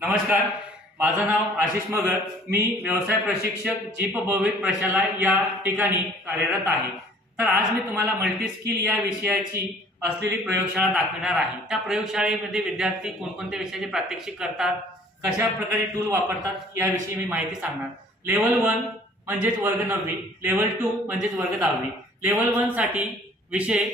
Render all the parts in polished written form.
नमस्कार, माझं नाव आशिष मगर। मी व्यवसाय प्रशिक्षक जीप भवित प्रशाला या ठिकाणी कार्यरत आहे। तर आज मी तुम्हाला मल्टी स्किल या विषयाची असलेली प्रयोगशाळा दाखवणार आहे। त्या प्रयोगशाळेमध्ये विद्यार्थी कोणकोणत्या विषयाचे प्रात्यक्षिक करतात, कशा प्रकारे टूल वापरतात याविषयी मी माहिती सांगणार। लेवल 1 म्हणजेच वर्ग 9वी, लेवल 2 म्हणजेच वर्ग 10वी। लेवल 1 साठी विषय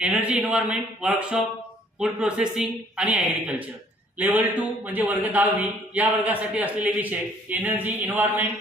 energy environment, workshop, food processing आणि ॲग्रिकल्चर। लेवल 2 म्हणजे वर्ग 10वी या वर्गासाठी असलेले विषय energy environment,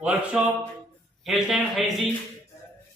workshop, health and hygiene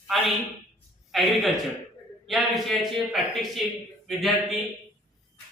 आणि ॲग्रिकल्चर या विषयाचे प्रात्यक्षिक विद्यार्थी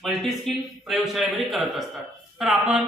मल्टी स्किल प्रयोगशाळेमध्ये करत असतात। तर आपण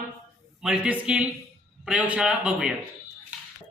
मल्टी स्किल प्रयोगशाळा बघूया।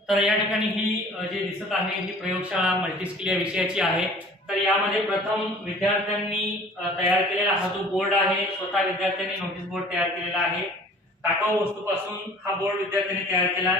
तर या ठिकाणी ही जे दिसत आहे ही प्रयोगशाळा मल्टी स्किल या विषयाची आहे। तर यामध्ये प्रथम विद्यार्थ्यांनी तयार केलेला हा जो बोर्ड आहे, स्वतः विद्यार्थ्यांनी नोटीस बोर्ड तयार केलेला आहे। टाकाऊ वस्तूपासून हा बोर्ड विद्यार्थ्यांनी तयार केला।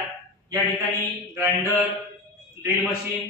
या ठिकाणी ग्राइंडर, ड्रिल मशीन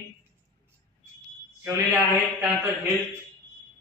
ठेवलेले आहेत। त्यानंतर हेल्थ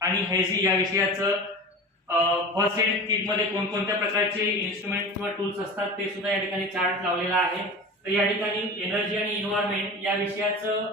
आणि हायजीन या विषयाचं फर्स्ट एड किट मध्ये कोणकोणत्या प्रकारचे इन्स्ट्रुमेंट किंवा टूल्स असतात ते सुद्धा या ठिकाणी चार्ट लावलेला आहे। तर या ठिकाणी एनर्जी आणि एन्व्हायरमेंट या विषयाचं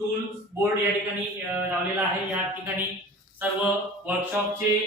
टूल्स बोर्ड या ठिकाणी लावलेला आहे। या ठिकाणी सर्व वर्कशॉपचे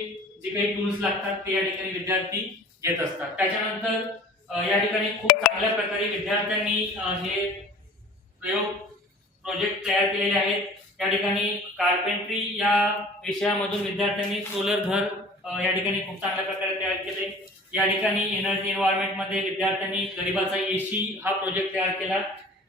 जे काही टूल्स लागतात ते या ठिकाणी विद्यार्थी घेत असतात। त्याच्यानंतर या ठिकाणी खूप चांगल्या प्रकारे विद्यार्थ्यांनी हे प्रोजेक्ट तयार केलेले आहेत। या ठिकाणी कार्पेंट्री या विषयामधून विद्यार्थ्यांनी सोलर घर या ठिकाणी खूप चांगल्या प्रकारे तयार केले। या ठिकाणी एनर्जी एन्व्हायरमेंट मध्ये विद्यार्थ्यांनी गरिबाचा एसी हा प्रोजेक्ट तयार केला।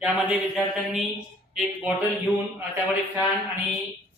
यामध्ये विद्यार्थ्यांनी एक बॉटल घेऊन त्यावर फॅन आणि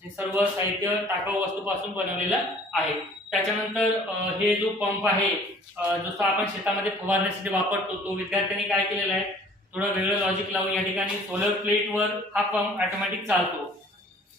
हे सर्व साहित्य टाकाऊ वस्तूपासून बनवलेलं आहे। त्याच्यानंतर हे जो पंप आहे जसं आपण शेतामध्ये फवारण्यासाठी वापरतो तो विद्यार्थ्यांनी काय केलेला आहे, थोडं वेगळं लॉजिक लावून या ठिकाणी सोलर प्लेटवर हा पंप ऑटोमॅटिक चालतो।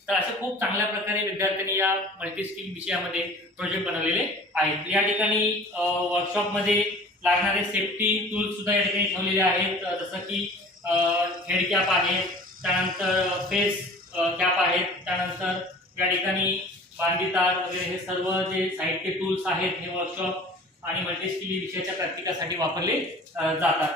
तर असे खूप चांगल्या प्रकारे विद्यार्थ्यांनी या मल्टी स्किल विषयामध्ये प्रोजेक्ट बनवलेले आहेत। या ठिकाणी वर्कशॉपमध्ये लागणारे सेफ्टी टूल्स सुद्धा या ठिकाणी ठेवलेले आहेत, जसं की हेड कॅप आहे, त्यानंतर फेस कॅप आहेत, त्यानंतर या ठिकाणी बांधी तार वगैरे हे सर्व जे साहित्य टूल्स आहेत हे वर्कशॉप आणि मल्टी स्किल विषयाच्या प्रॅक्टिकलसाठी वापरले जातात।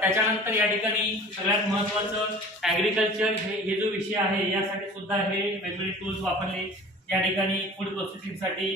त्याच्यानंतर या ठिकाणी सगळ्यात महत्त्वाचं ॲग्रिकल्चर हे जो विषय आहे यासाठी सुद्धा हे वेगवेगळे टूल्स वापरले। या ठिकाणी फूड प्रोसेसिंगसाठी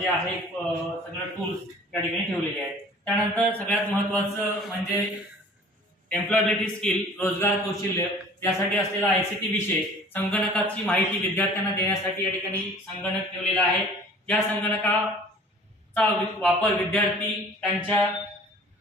जे आहे सगळं टूल्स या ठिकाणी ठेवलेले आहेत। त्यानंतर सगळ्यात महत्त्वाचं म्हणजे एम्प्लॉयबिलिटी स्किल, रोजगार कौशल्य यासाठी असलेला आयसीटी विषय, संगणकाची माहिती विद्यार्थ्यांना देण्यासाठी या ठिकाणी संगणक ठेवलेला आहे। या संगणकाचा वापर विद्यार्थी त्यांच्या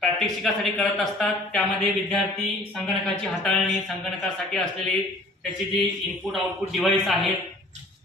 प्रात्यक्षिकासाठी करत असतात। त्यामध्ये विद्यार्थी संगणकाची हाताळणी, संगणकासाठी असलेले त्याचे जे इनपुट आउटपुट डिव्हाइस आहेत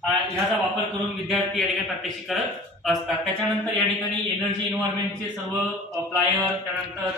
ह्याचा वापर करून विद्यार्थी या ठिकाणी प्रात्यक्षिक करत असतात। त्याच्यानंतर या ठिकाणी एनर्जी एन्व्हायरमेंटचे सर्व प्लायर, त्यानंतर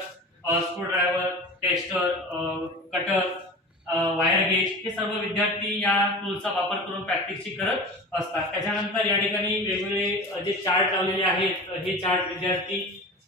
screw driver, tester, cutter, wire gauge हे सर्व विद्यार्थी या टूलचा वापर करून प्रात्यक्षिक करत असतात। त्याच्यानंतर या ठिकाणी वेगवेगळे जे चार्ट लावलेले आहेत हे चार्ट विद्यार्थी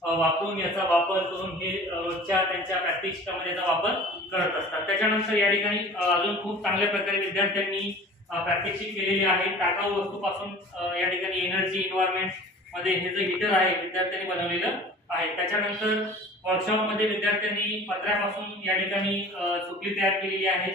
वापरून याचा वापर करून हे रोजच्या त्यांच्या प्रात्यक्षिकामध्ये याचा वापर करत असतात। त्याच्यानंतर या ठिकाणी अजून खूप चांगल्या प्रकारे विद्यार्थ्यांनी प्रात्यक्षिक केलेले आहे। टाकाऊ वस्तूपासून या ठिकाणी एनर्जी एन्व्हायरमेंट मध्ये हे जे हीटर आहे विद्यार्थ्यांनी बनवलेलं आहे। त्याच्यानंतर वर्कशॉप मध्ये विद्यार्थ्यांनी पत्र्यापासून या ठिकाणी सुकली तयार केलेली आहे।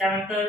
त्यानंतर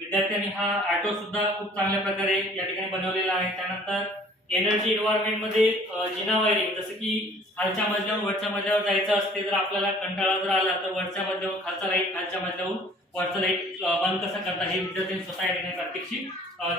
विद्यार्थ्यांनी हा ऑटो सुद्धा खूप चांगल्या प्रकारे या ठिकाणी बनवलेला आहे। त्यानंतर एनर्जी एन्व्हायरमेंट मध्ये जिना वायरिंग, जसं की खालच्या मजल्यावरून वरच्या मजल्यावर जायचं असते, जर आपल्याला कंटाळा जर आला तर वरच्या मजल्यावरून खालचा लाईट, खालच्या मजल्यावरून वरचा लाईट बंद कसा करता हे विद्यार्थ्यांनी स्वतः या ठिकाणी प्रात्यक्षिक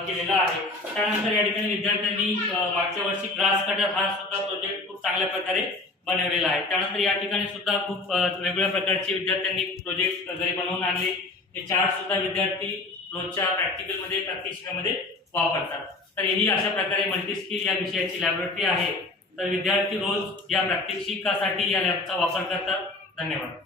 केलेला आहे। त्यानंतर या ठिकाणी विद्यार्थ्यांनी मागच्या वर्षी ग्रास कटर हा सुद्धा प्रोजेक्ट खूप चांगल्या प्रकारे बनवलेला आहे। त्यानंतर या ठिकाणी सुद्धा खूप वेगवेगळ्या प्रकारचे विद्यार्थ्यांनी प्रोजेक्ट घरी बनवून आणले। हे चार्ट सुद्धा विद्यार्थी रोजच्या प्रॅक्टिकलमध्ये प्रात्यक्षिकामध्ये वापरतात। तर ही अशा प्रकारे मल्टी स्किल या विषयाची लॅबोरेटरी आहे। तर विद्यार्थी रोज या प्रात्यक्षिकासाठी या लॅबचा वापर करतात। धन्यवाद।